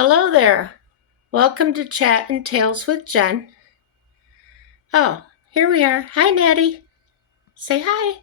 Hello there. Welcome to Chat and Tales with Jen. Oh, here we are. Hi, Natty. Say hi.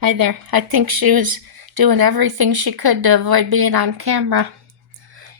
Hi there. I think she was doing everything she could to avoid being on camera.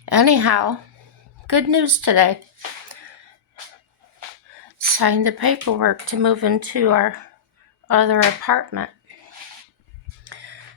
Anyhow, good news today. Signed the paperwork to move into our other apartment.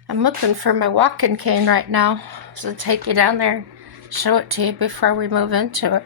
I'm looking for my walking cane right now, so I'll take you down there, show it to you before we move into it.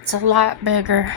It's a lot bigger.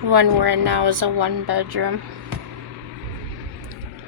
The one we're in now is a 1-bedroom.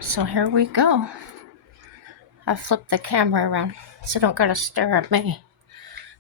So here we go. I flipped the camera around so don't gotta stare at me.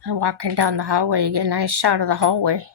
I'm walking down the hallway, you get a nice shot of the hallway.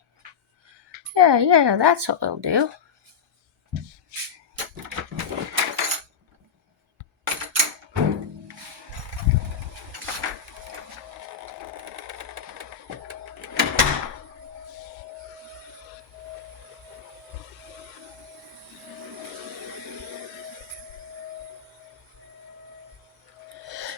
Yeah, that's what we'll do.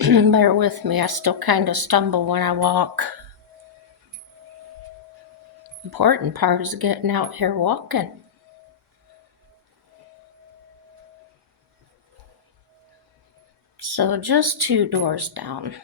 Bear with me, I still kind of stumble when I walk. Important part is getting out here walking. So just 2 doors down.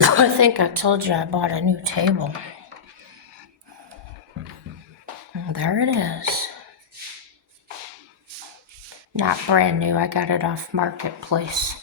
I think I told you I bought a new table. There it is. Not brand new, I got it off Marketplace.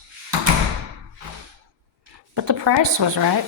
But the price was right.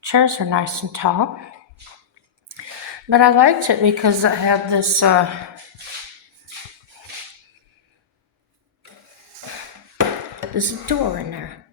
Chairs are nice and tall. But I liked it because it had this door in there.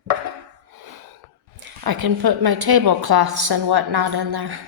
I can put my tablecloths and whatnot in there.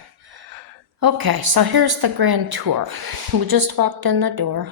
Okay, so here's the grand tour. We just walked in the door.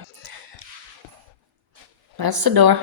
That's the door.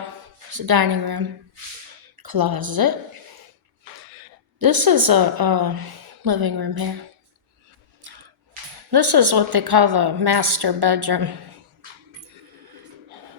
It's the dining room. Closet. This is a living room here. This is what they call the master bedroom.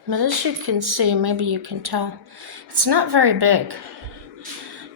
But as you can see, maybe you can tell, it's not very big.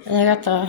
And they got the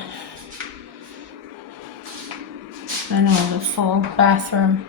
full bathroom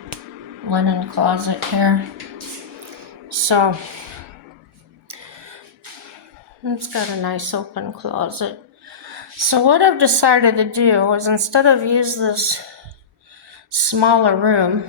linen closet here. So it's got a nice open closet. So what I've decided to do is instead of use this smaller room,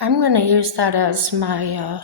I'm going to use that as my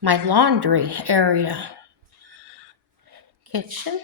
my laundry area. Kitchen.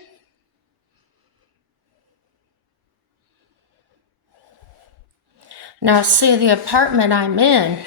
Now see, the apartment I'm in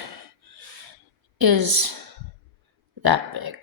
is that big.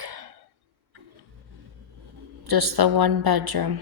Just the 1 bedroom.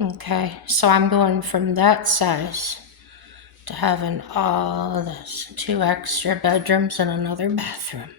Okay, so I'm going from that size to having all this. 2 extra bedrooms and another bathroom.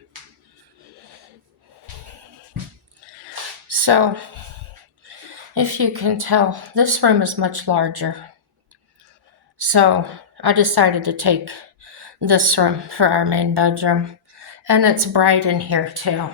So, if you can tell, this room is much larger. So, I decided to take this room for our main bedroom. And it's bright in here too.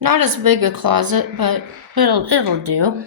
Not as big a closet, but it'll do.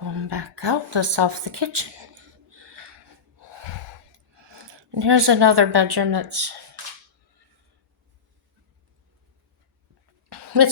Going back out, this off the kitchen. And here's another bedroom it's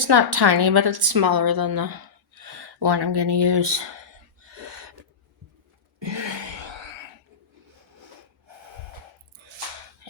not tiny, but it's smaller than the one I'm going to use.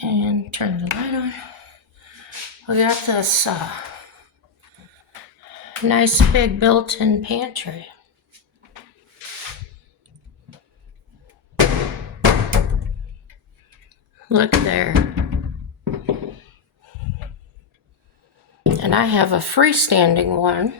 And turn the light on. We got this nice big built-in pantry. Look there. And I have a freestanding one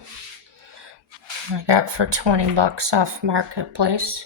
I got for $20 off Marketplace.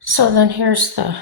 So then here's the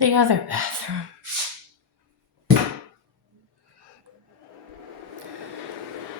other bathroom.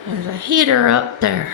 There's a heater up there.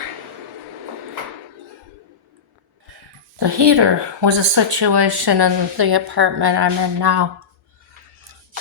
The heater was a situation in the apartment I'm in now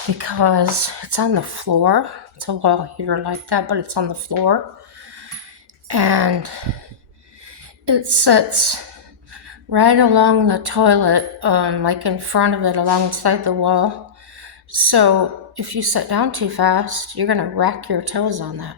because it's on the floor. It's a wall heater like that, but it's on the floor. And it sits right along the toilet, like in front of it, alongside the wall. So if you sit down too fast, you're gonna rack your toes on that.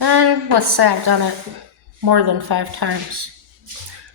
And let's say I've done it more than 5 times.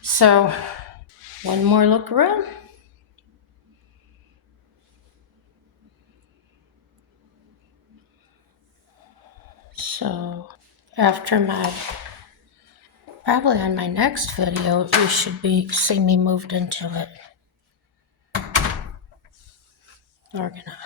So one more look around. So after probably on my next video, you should see me moved into it. We're gonna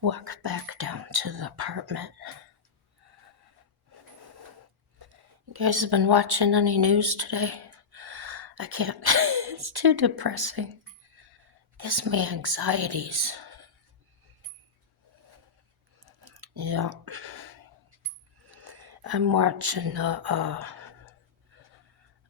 walk back down to the apartment. You guys have been watching any news today? I can't. It's too depressing. Gives me anxieties. Yeah. I'm watching oh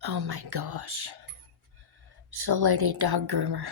my gosh. It's a lady dog groomer.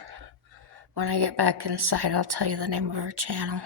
When I get back inside, I'll tell you the name of her channel.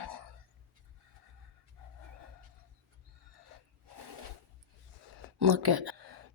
Look at,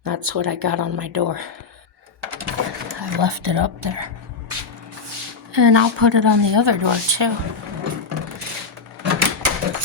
that's what I got on my door. I left it up there. And I'll put it on the other door too.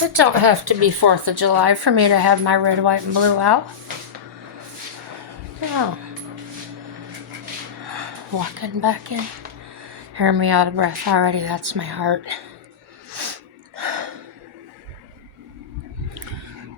It don't have to be 4th of July for me to have my red, white, and blue out. No. Walking back in. Hear me out of breath already, that's my heart.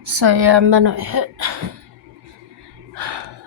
So yeah, I'm gonna hit,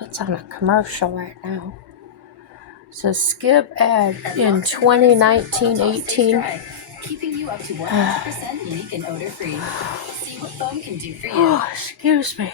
it's on a commercial right now. So skip ad in 2019-18. Keeping you up to 100% leak and odor free. See what foam can do for you. Oh, excuse me.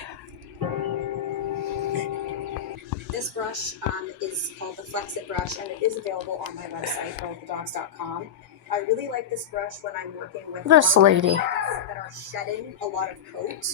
This brush is called the Flexit brush, and it is available on my website, wellwiththedogs.com. I really like this brush when I'm working with this lady that are shedding a lot of coat,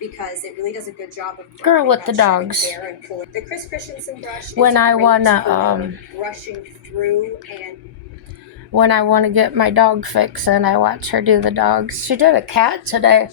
because it really does a good job of girl with the dogs. The Chris Christensen brush is when I wanna brushing through, and when I want to get my dog fix and I watch her do the dogs. She did a cat today.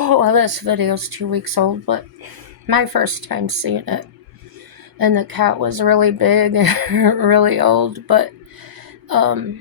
Oh, well, this video's 2 weeks old, but my first time seeing it. And the cat was really big and really old, but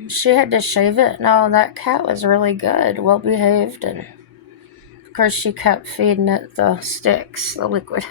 she had to shave it. No, that cat was really good, well behaved, and of course she kept feeding it the sticks, the liquid.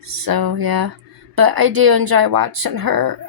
So yeah, but I do enjoy watching her,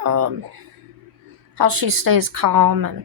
how she stays calm. And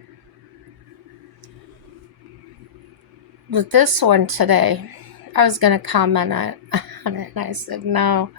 with this one today, I was going to comment on it, and I said no.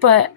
But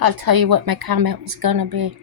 I'll tell you what my comment was going to be.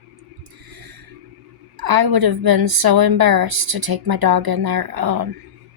I would have been so embarrassed to take my dog in there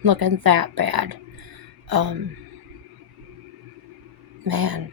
looking that bad. Man, I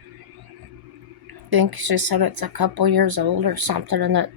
think she said it's a couple years old or something, and that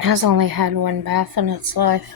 has only had 1 bath in its life.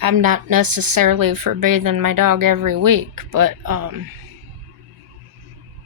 I'm not necessarily for bathing my dog every week, but I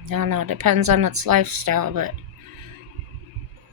don't know, it depends on its lifestyle. But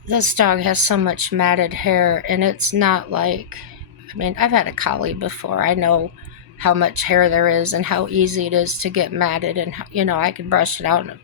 this dog has so much matted hair, and it's not like, I mean, I've had a collie before. I know how much hair there is and how easy it is to get matted, and you know, I could brush it out and a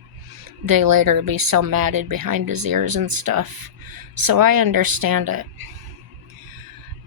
day later it'd be so matted behind his ears and stuff. So I understand it.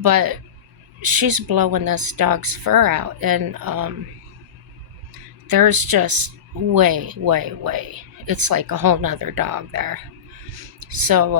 But she's blowing this dog's fur out, and there's just way, it's like a whole nother dog there. So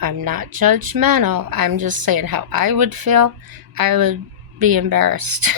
I'm not judgmental. I'm just saying how I would feel. I would be embarrassed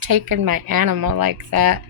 taking my animal like that.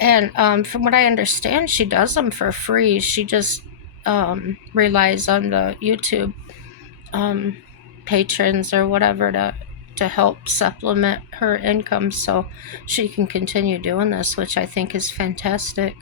And from what I understand, she does them for free. She just relies on the YouTube patrons or whatever to help supplement her income so she can continue doing this, which I think is fantastic.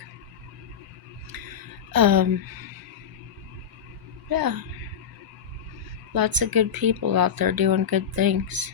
Yeah, lots of good people out there doing good things,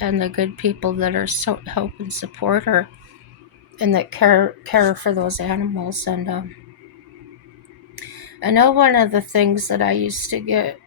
and the good people that are help and support her and that care for those animals. And I know one of the things that I used to get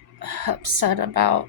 upset about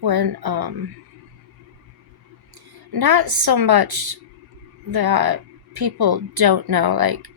when not so much that people don't know, like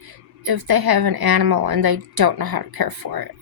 if they have an animal and they don't know how to care for it,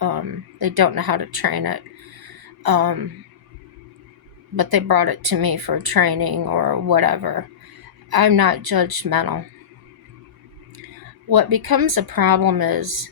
they don't know how to train it, but they brought it to me for training or whatever. I'm not judgmental. What becomes a problem is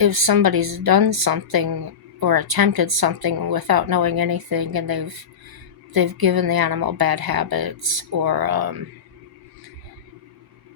if somebody's done something or attempted something without knowing anything, and they've given the animal bad habits, or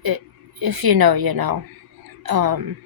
it, if you know, you know. Um,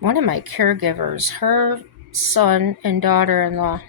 One of my caregivers, her son and daughter-in-law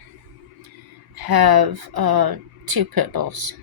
have 2 pit bulls.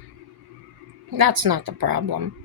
That's not the problem.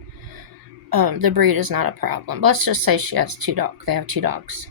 The breed is not a problem. Let's just say she has 2 dogs. They have 2 dogs.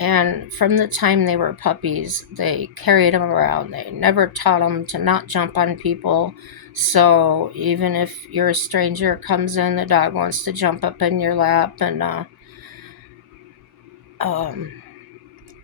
And from the time they were puppies, they carried them around. They never taught them to not jump on people. So even if you're a stranger comes in, the dog wants to jump up in your lap. And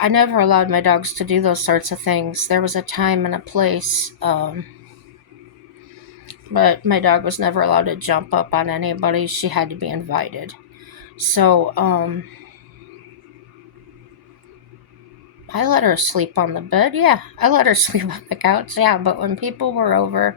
I never allowed my dogs to do those sorts of things. There was a time and a place, but my dog was never allowed to jump up on anybody. She had to be invited. So I let her sleep on the bed. Yeah, I let her sleep on the couch. Yeah, but when people were over,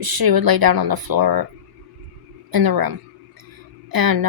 she would lay down on the floor in the room. And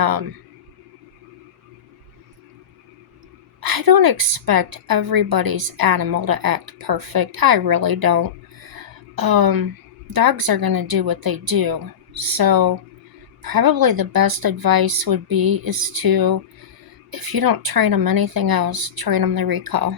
I don't expect everybody's animal to act perfect. I really don't. Dogs are going to do what they do. So probably the best advice would be is to, if you don't train them anything else, train them the recall.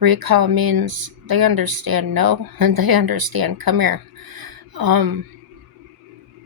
Recall means they understand no and they understand come here.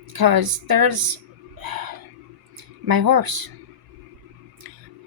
Because there's my horse.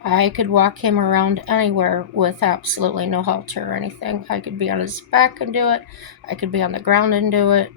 I could walk him around anywhere with absolutely no halter or anything. I could be on his back and do it. I could be on the ground and do it.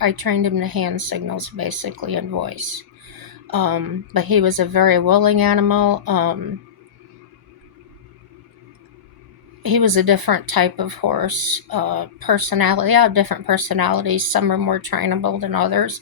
I trained him to hand signals basically and voice. But he was a very willing animal. He was a different type of horse. Personality, yeah, different personalities. Some are more trainable than others.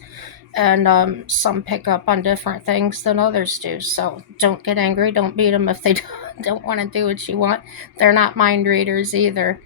And some pick up on different things than others do. So don't get angry. Don't beat them if they don't want to do what you want. They're not mind readers either.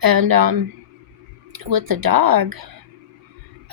And with the dog,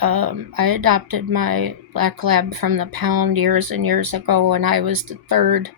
I adopted my black lab from the pound years and years ago, and I was the 3rd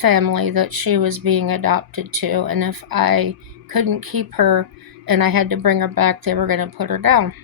family that she was being adopted to. And if I couldn't keep her and I had to bring her back, they were going to put her down.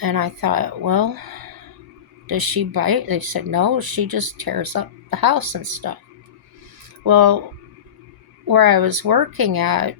And I thought, well, does she bite? They said, no, she just tears up the house and stuff. Well, where I was working at,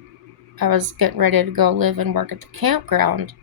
I was getting ready to go live and work at the campground.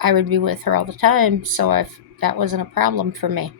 I would be with her all the time, so that wasn't a problem for me.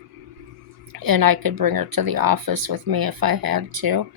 And I could bring her to the office with me if I had to.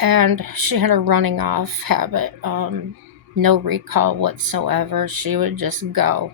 And she had a running off habit, no recall whatsoever. She would just go.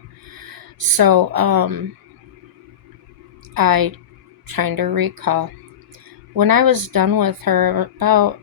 So I trained her recall. When I was done with her, about,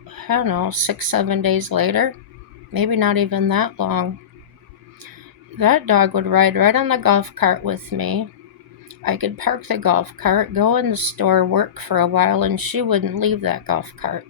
6, 7 days later, maybe not even that long, that dog would ride right on the golf cart with me. I could park the golf cart, go in the store, work for a while, and she wouldn't leave that golf cart.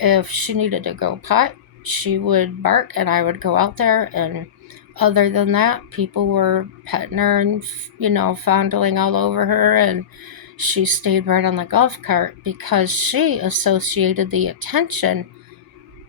If she needed to go putt, she would bark and I would go out there. And other than that, people were petting her and, fondling all over her. And she stayed right on the golf cart because she associated the attention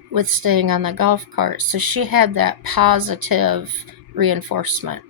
with staying on the golf cart. So she had that positive reinforcement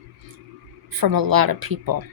from a lot of people.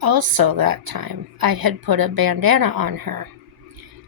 Also that time, I had put a bandana on her.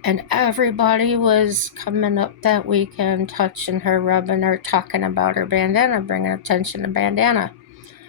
And everybody was coming up that weekend, touching her, rubbing her, talking about her bandana, bringing attention to bandana.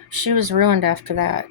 She was ruined after that.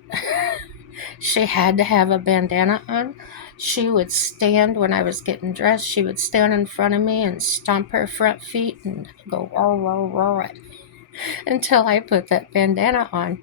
She had to have a bandana on. She would stand when I was getting dressed. She would stand in front of me and stomp her front feet and go roar, roar, roar until I put that bandana on.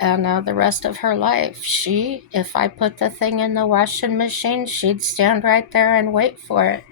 And the rest of her life, if I put the thing in the washing machine, she'd stand right there and wait for it.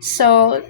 So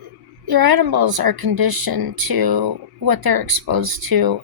your animals are conditioned to what they're exposed to.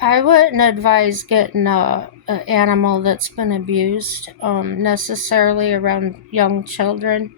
I wouldn't advise getting an animal that's been abused necessarily around young children.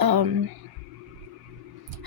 Um,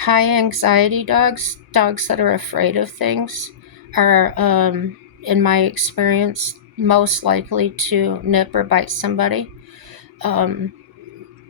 High anxiety dogs that are afraid of things, are, in my experience, most likely to nip or bite somebody. Um,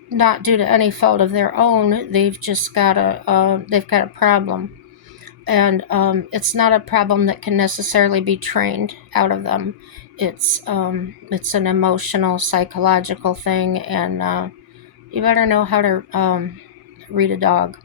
Not due to any fault of their own. They've just got they've got a problem, and it's not a problem that can necessarily be trained out of them. It's an emotional, psychological thing, and you better know how to read a dog.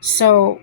So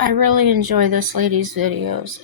I really enjoy this lady's videos.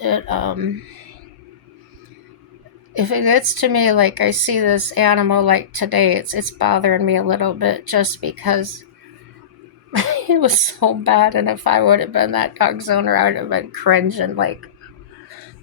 If it gets to me, like I see this animal like today, it's bothering me a little bit, just because it was so bad. And if I would have been that dog's owner, I would have been cringing, like,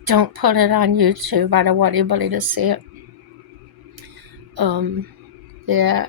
don't put it on YouTube. I don't want anybody to see it. Yeah.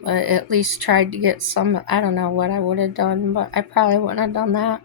But at least tried to get some. I don't know what I would have done, but I probably wouldn't have done that.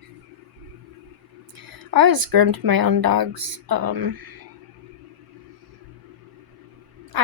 I always groomed my own dogs. I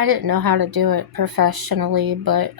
didn't know how to do it professionally, but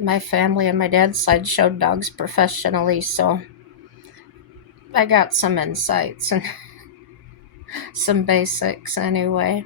my family and my dad's side showed dogs professionally, so I got some insights and some basics anyway.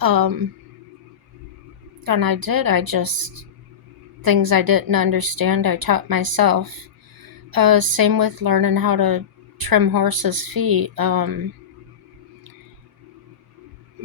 And things I didn't understand, I taught myself. Same with learning how to trim horses' feet. My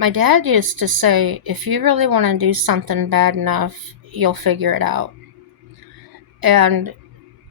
dad used to say, if you really want to do something bad enough, you'll figure it out. And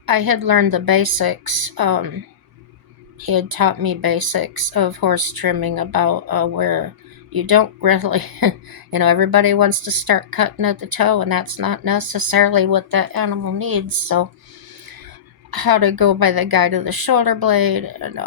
I had learned the basics. He had taught me basics of horse trimming, about where you don't really, everybody wants to start cutting at the toe, and that's not necessarily what that animal needs. So how to go by the guide of the shoulder blade, and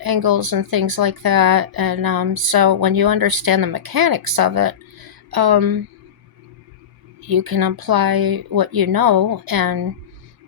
angles and things like that. And so when you understand the mechanics of it, you can apply what you know, and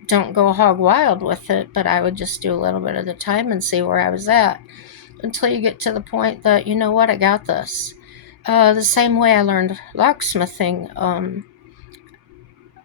don't go hog wild with it. But I would just do a little bit at a time and see where I was at, until you get to the point that, you know what, I got this. The same way I learned locksmithing.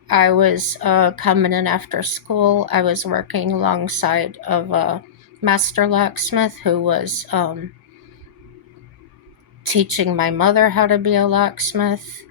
I was coming in after school. I was working alongside of a master locksmith who was teaching my mother how to be a locksmith.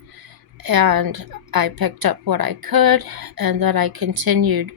And I picked up what I could, and then I continued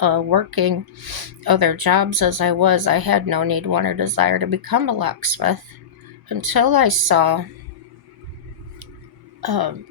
working other jobs as I was. I had no need, want, or desire to become a locksmith until I saw,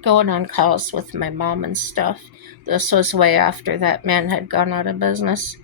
going on calls with my mom and stuff. This was way after that man had gone out of business.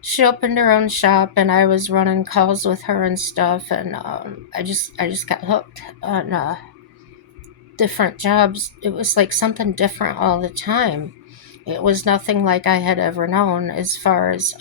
She opened her own shop, and I was running calls with her and stuff. And I just got hooked on different jobs. It was like something different all the time. It was nothing like I had ever known, as far as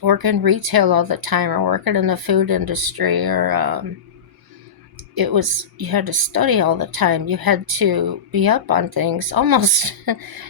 working retail all the time, or working in the food industry, or you had to study all the time. You had to be up on things, almost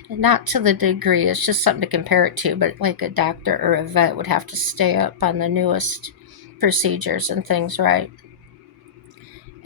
not to the degree, it's just something to compare it to, but like a doctor or a vet would have to stay up on the newest procedures and things, right?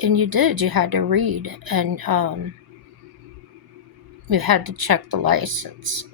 And you had to read, and you had to check the license.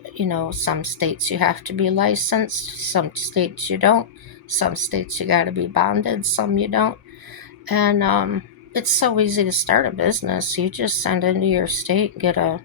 Some states you have to be licensed, some states you don't, some states you got to be bonded, some you don't. And it's so easy to start a business. You just send into your state, get a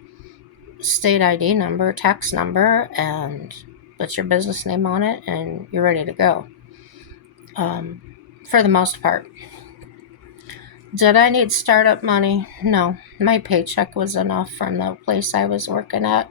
state ID number, tax number, and put your business name on it, and you're ready to go. For the most part. Did I need startup money? No. My paycheck was enough from the place I was working at.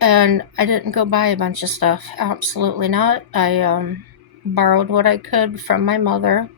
And I didn't go buy a bunch of stuff. Absolutely not. I borrowed what I could from my mother,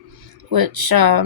which, I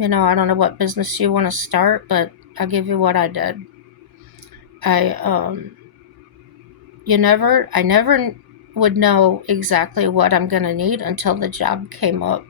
don't know what business you want to start, but I'll give you what I did. I I never would know exactly what I'm going to need until the job came up.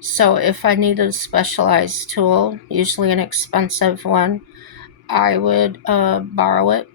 So if I needed a specialized tool, usually an expensive one, I would borrow it.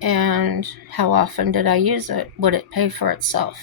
And how often did I use it? Would it pay for itself?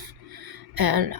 And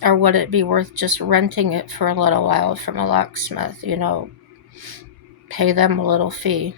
or would it be worth just renting it for a little while from a locksmith? Pay them a little fee.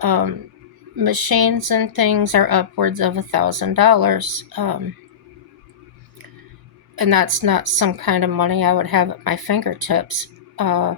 Um, Machines and things are upwards of $1,000, and that's not some kind of money I would have at my fingertips. I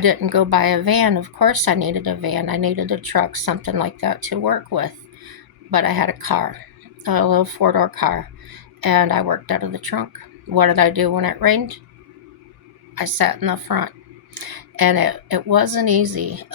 didn't go buy a van. Of course, I needed a van. I needed a truck, something like that to work with. But I had a car, a little 4-door car, and I worked out of the trunk. What did I do when it rained? I sat in the front, and it wasn't easy.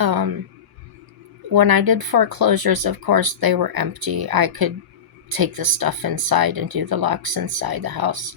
When I did foreclosures, of course, they were empty. I could take the stuff inside and do the locks inside the house.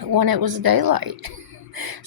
When it was daylight,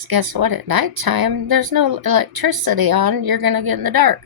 guess what? At nighttime, there's no electricity on. You're going to get in the dark.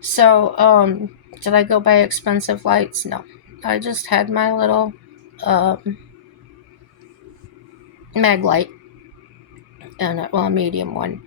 So, did I go buy expensive lights? No. I just had my little mag light, and a medium one.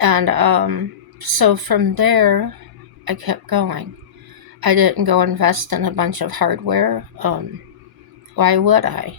And so from there, I kept going. I didn't go invest in a bunch of hardware. Why would I?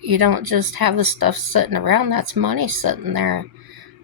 You don't just have the stuff sitting around. That's money sitting there.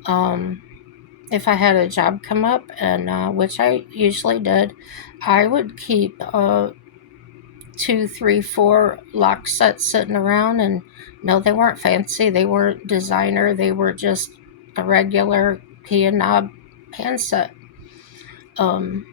If I had a job come up, and which I usually did, I would keep 2, 3, 4 lock sets sitting around. And no, they weren't fancy. They weren't designer. They were just a regular key and knob handset. The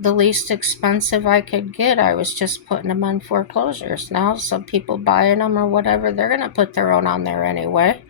least expensive I could get, I was just putting them on foreclosures. Now, some people buying them or whatever, they're going to put their own on there anyway.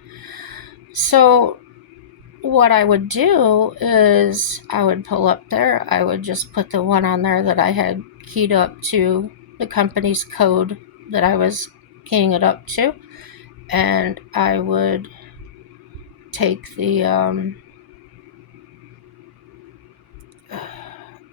So what I would do is I would pull up there. I would just put the one on there that I had keyed up to the company's code that I was keying it up to. And I would take the,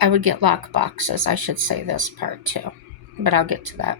I would get lock boxes. I should say this part too, but I'll get to that.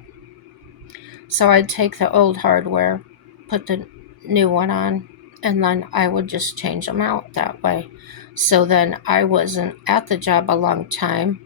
So I'd take the old hardware, put the new one on, and then I would just change them out that way. So then I wasn't at the job a long time.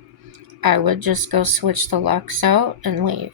I would just go switch the locks out and leave.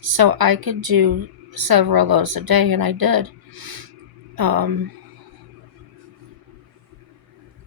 So I could do several of those a day, and I did.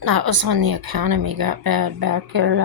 That was when the economy got bad back in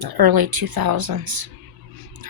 the early 2000s.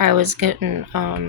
I was getting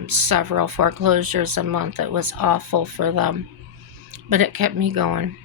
several foreclosures a month. It was awful for them, but it kept me going.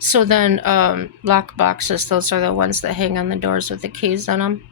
So then lock boxes, those are the ones that hang on the doors with the keys in them.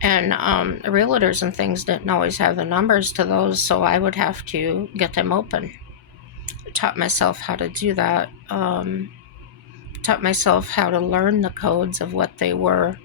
And realtors and things didn't always have the numbers to those, so I would have to get them open. I taught myself how to do that. Taught myself how to learn the codes of what they were.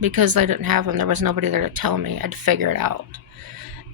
Because I didn't have them, there was nobody there to tell me. I'd figure it out.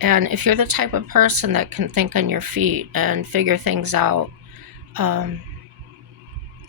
And if you're the type of person that can think on your feet and figure things out,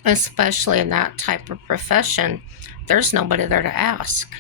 especially in that type of profession, there's nobody there to ask.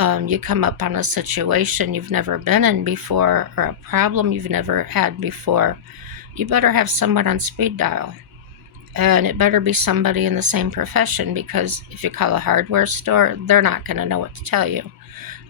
You come up on a situation you've never been in before, or a problem you've never had before, you better have someone on speed dial. And it better be somebody in the same profession, because if you call a hardware store, they're not going to know what to tell you.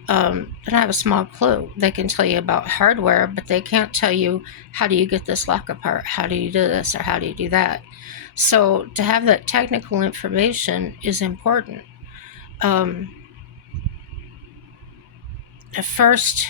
They don't have a small clue. They can tell you about hardware, but they can't tell you, how do you get this lock apart? How do you do this, or how do you do that? So to have that technical information is important. The first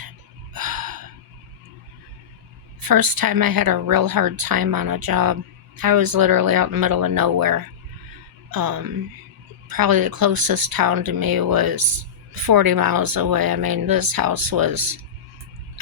time I had a real hard time on a job, I was literally out in the middle of nowhere. Probably the closest town to me was 40 miles away. I mean, this house was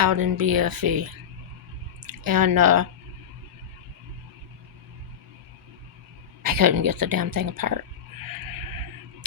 out in BFE. And I couldn't get the damn thing apart.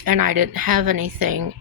And I didn't have anything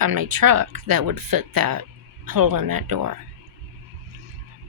on my truck that would fit that hole in that door.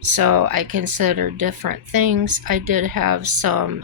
So I considered different things. I did have some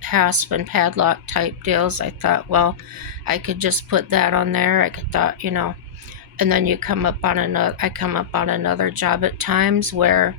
hasp and padlock type deals. I thought, well, I could just put that on there. I could thought, and then you come up on another. I come up on another job at times where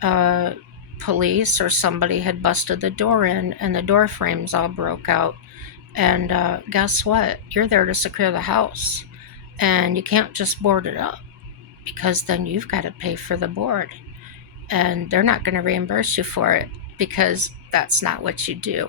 uh, police or somebody had busted the door in, and the door frames all broke out. And guess what? You're there to secure the house, and you can't just board it up because then you've got to pay for the board, and they're not going to reimburse you for it because that's not what you do.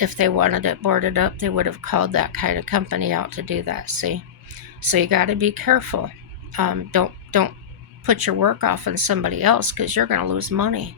If they wanted it boarded up, they would have called that kind of company out to do that. See, so you got to be careful. Don't put your work off on somebody else because you're going to lose money.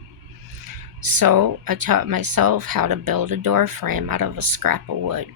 So I taught myself how to build a door frame out of a scrap of wood.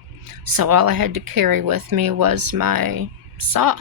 So all I had to carry with me was my saw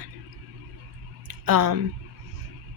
and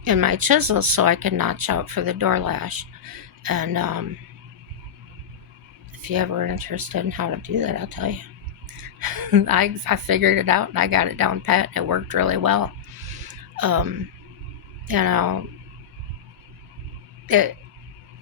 my chisel so I could notch out for the door lash. And if you ever are interested in how to do that, I'll tell you. I figured it out and I got it down pat. It worked really well. You know,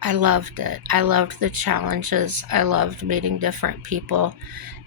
I loved it. I loved the challenges. I loved meeting different people.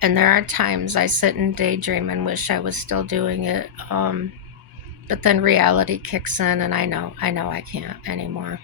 And there are times I sit and daydream and wish I was still doing it. But then reality kicks in and I know I can't anymore.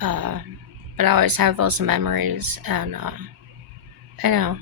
But I always have those memories, and I know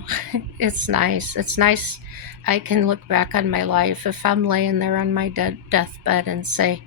it's nice. It's nice. I can look back on my life if I'm laying there on my deathbed and say,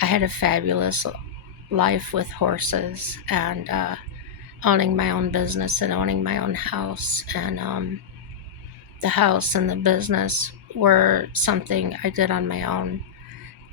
I had a fabulous life with horses and owning my own business and owning my own house. And the house and the business were something I did on my own.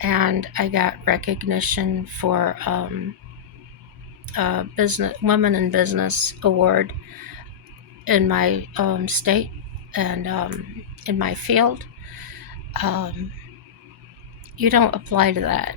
And I got recognition for business Women in Business Award in my state and in my field. You don't apply to that.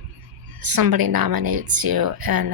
Somebody nominates you, and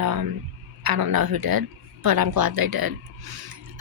I don't know who did, but I'm glad they did.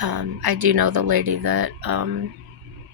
I do know the lady that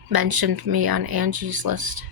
mentioned me on Angie's List.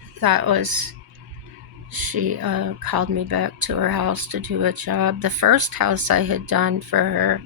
She called me back to her house to do a job. The first house I had done for her,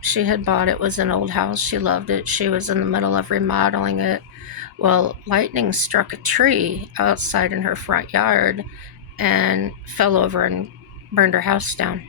she had bought it, was an old house. She loved it. She was in the middle of remodeling it. Well, lightning struck a tree outside in her front yard and fell over and burned her house down.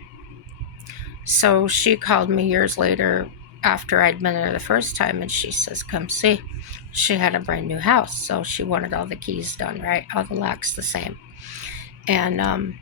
So she called me years later after I'd been there the first time, and she says, come see. She had a brand new house, so she wanted all the keys done right, all the locks the same. And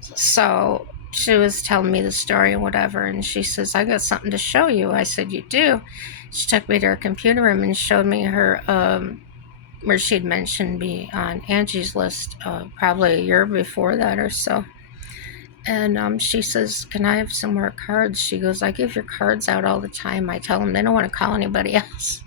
so she was telling me the story and whatever, and she says, I got something to show you. I said, you do? She took me to her computer room and showed me her, where she'd mentioned me on Angie's List probably a year before that or so. And she says, can I have some more cards? She goes, I give your cards out all the time. I tell them they don't want to call anybody else.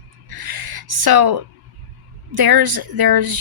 So there's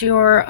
your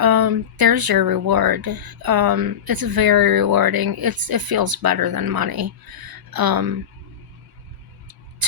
reward. It's very rewarding. It feels better than money. To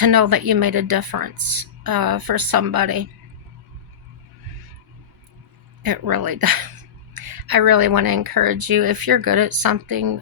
know that you made a difference for somebody. It really does. I really want to encourage you. If you're good at something,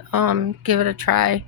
give it a try.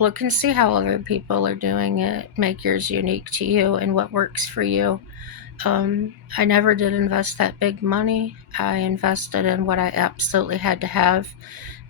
Look and see how other people are doing it. Make yours unique to you and what works for you. I never did invest that big money. I invested in what I absolutely had to have.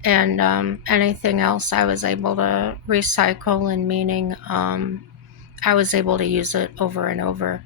And anything else I was able to recycle, and meaning I was able to use it over and over.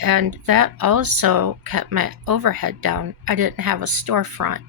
And that also kept my overhead down. I didn't have a storefront.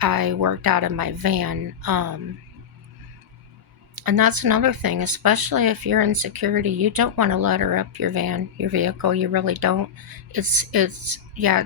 I worked out of my van. And that's another thing, especially if you're in security, you don't want to letter up your vehicle. You really don't. It's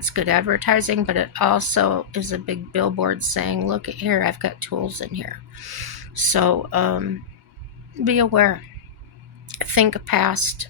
good advertising, but it also is a big billboard saying, look at here, I've got tools in here. So be aware. Think past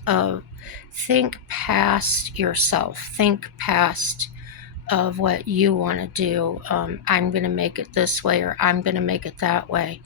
yourself. Think past of what you want to do. I'm going to make it this way, or I'm going to make it that way.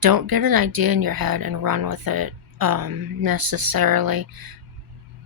Don't get an idea in your head and run with it necessarily.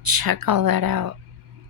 Check all that out.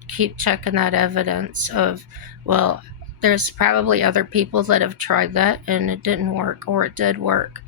Keep checking that evidence of, well, There's probably other people that have tried that and it didn't work, or it did work.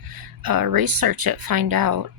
Research it, find out.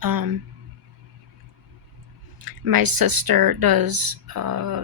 My sister does,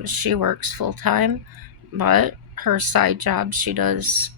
she works full time, but her side job, she does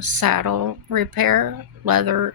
saddle repair, leather,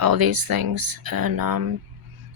all these things. And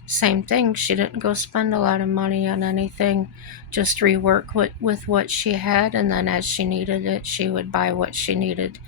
same thing, she didn't go spend a lot of money on anything, just rework with what she had, and then as she needed it, she would buy what she needed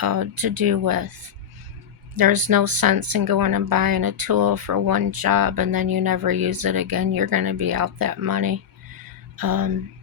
to do with. There's no sense in going and buying a tool for one job and then you never use it again. You're going to be out that money. Um,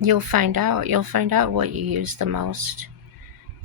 you'll find out. You'll find out what you use the most.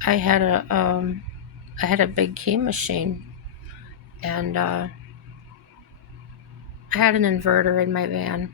I had a big key machine, and I had an inverter in my van.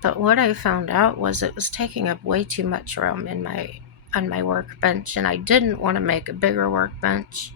But what I found out was it was taking up way too much room on my workbench, and I didn't want to make a bigger workbench.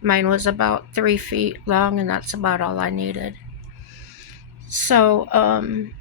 Mine was about 3 feet long, and that's about all I needed. So I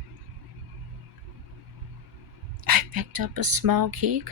picked up a small key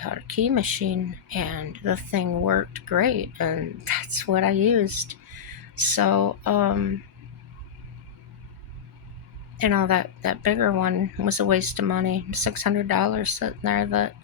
machine, and the thing worked great, and that's what I used. So that bigger one was a waste of money. $600 sitting there that,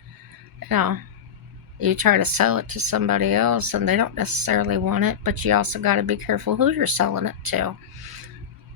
you try to sell it to somebody else and they don't necessarily want it, but you also got to be careful who you're selling it to.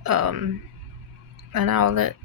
And all that,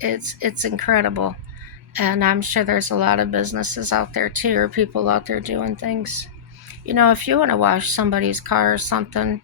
it's incredible. And I'm sure there's a lot of businesses out there too, or people out there doing things. If you want to wash somebody's car or something,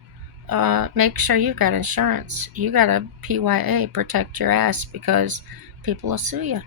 make sure you got insurance. You got a PYA, protect your ass, because people will sue you.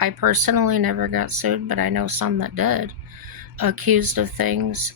I personally never got sued, but I know some that did, accused of things.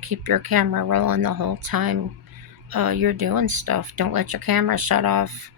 Keep your camera rolling the whole time you're doing stuff. Don't let your camera shut off.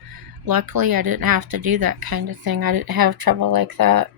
Luckily, I didn't have to do that kind of thing. I didn't have trouble like that.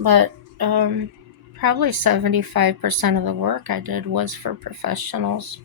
But probably 75% of the work I did was for professionals,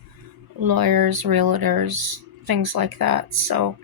lawyers, realtors, things like that. So,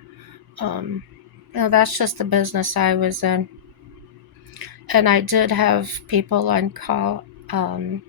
that's just the business I was in. And I did have people on call. I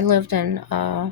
lived in a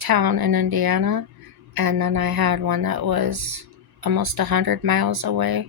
town in Indiana, and then I had one that was almost 100 miles away,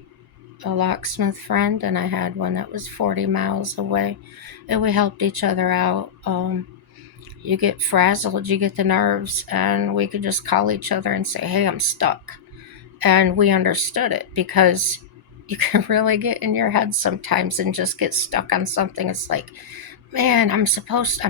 a locksmith friend, and I had one that was 40 miles away, and we helped each other out. You get frazzled, you get the nerves, and we could just call each other and say, hey, I'm stuck. And we understood it, because you can really get in your head sometimes and just get stuck on something. It's like, man, I'm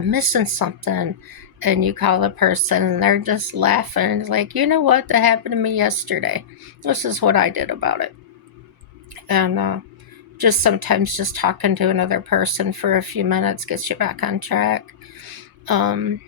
missing something. And you call the person and they're just laughing. It's like, you know what? That happened to me yesterday. This is what I did about it. And just sometimes just talking to another person for a few minutes gets you back on track. I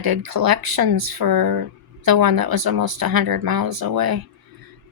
did collections for the one that was almost 100 miles away.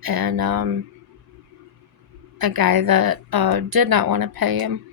And a guy that did not want to pay him.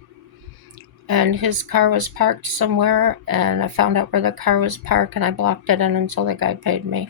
And his car was parked somewhere, and I found out where the car was parked, and I blocked it in until the guy paid me.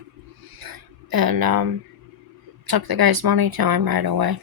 And took the guy's money to him right away.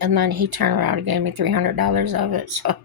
And then he turned around and gave me $300 of it. So,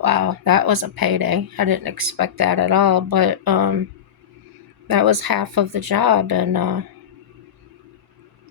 wow, that was a payday. I didn't expect that at all, but that was half of the job. And I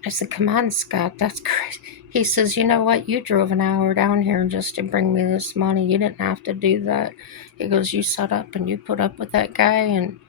said, come on, Scott, that's crazy. He says, you know what? You drove an hour down here just to bring me this money. You didn't have to do that. He goes, you set up and you put up with that guy. And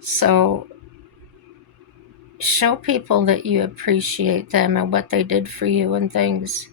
so show people that you appreciate them and what they did for you and things.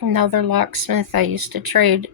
Another locksmith I used to trade,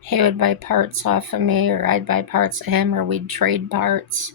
he would buy parts off of me, or I'd buy parts of him, or we'd trade parts,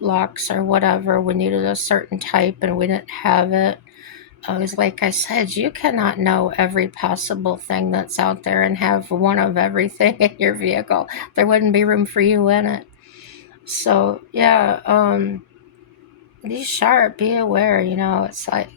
locks or whatever. We needed a certain type and we didn't have it. It was like I said, you cannot know every possible thing that's out there and have one of everything in your vehicle. There wouldn't be room for you in it. So, yeah, be sharp, be aware, it's like,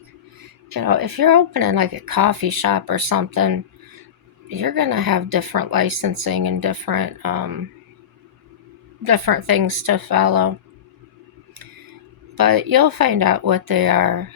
if you're opening like a coffee shop or something, you're going to have different licensing and different things to follow. But you'll find out what they are.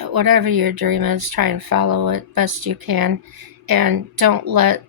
Whatever your dream is, try and follow it best you can. And don't let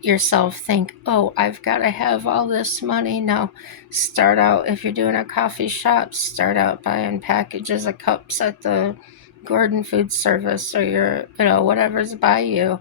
yourself think, oh, I've got to have all this money. No, start out, if you're doing a coffee shop, start out buying packages of cups at the Gordon Food Service or whatever's by you.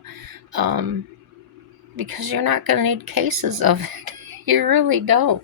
Because you're not going to need cases of it. You really don't.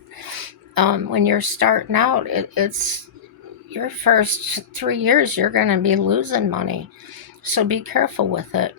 When you're starting out, it's your first 3 years, you're going to be losing money. So be careful with it.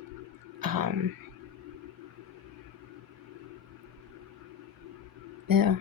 Yeah.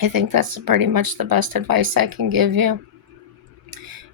I think that's pretty much the best advice I can give you.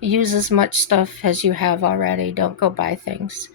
Use as much stuff as you have already. Don't go buy things.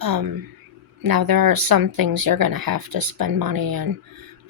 Now, there are some things you're going to have to spend money in.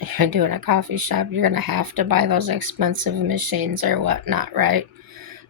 If you're doing a coffee shop, you're going to have to buy those expensive machines or whatnot, right?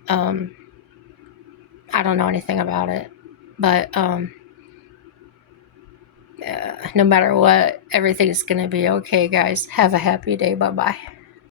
I don't know anything about it. But no matter what, everything's going to be okay, guys. Have a happy day. Bye-bye.